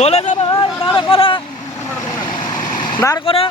চলে যাবে, দাঁড় করা, দাঁড় করা।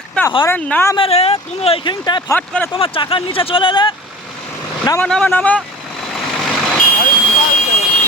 একটা হরেন না মেরে তুমি ওইখানটায় ফাট করে তোমার চাকার নিচে চলে এলে। নামা নামা নামা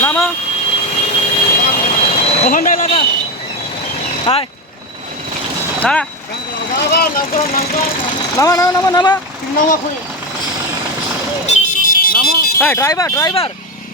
নামা, ওখানটায় লাগা। হায় হ্যাঁ, নামা নামা নামা নামা। হ্যাঁ ড্রাইভার, ড্রাইভার,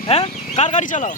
হ্যাঁ কার গাড়ি চালাও,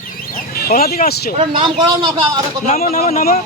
কোথা থেকে আসছো? নাম করাও না। নামো নামো নামো।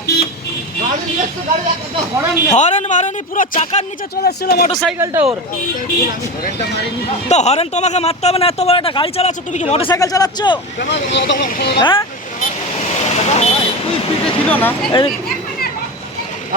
হরেন মারেনি, পুরো চাকার নিচে চলে এসেছিল মোটরসাইকেলটা ওর। তো হরেন তোমাকে মারতে হবে না, এত বড় একটা গাড়ি চালাচ্ছ, তুমি কি মোটরসাইকেল চালাচ্ছ? হ্যাঁ ছিল না,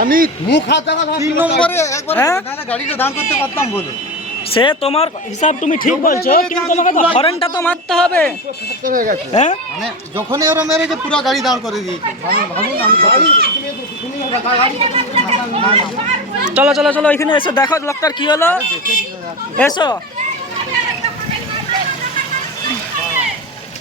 আমি মুখ হাত দেখা 3 নম্বরে একবার গাড়িটা দাঁড় করতে পারতাম বলে। সে তোমার হিসাব তুমি ঠিক বলছো, কিন্তু তোমাকে তো হরেনটা তো মারতে হবে। হ্যাঁ মানে যখনই ওরা মেরেছে পুরো গাড়ি দাঁড় করে দিয়েছে। চলো চলো চলো, এখানে এসো, দেখো লোকটার কি হলো। এসো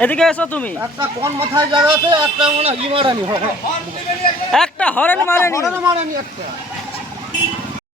এদিকে এসো তুমি। একটা কোন মাথায় জায়গাতে একটা মনে হয় মারানি, একটা হরেন মারেনি। মারানি একটা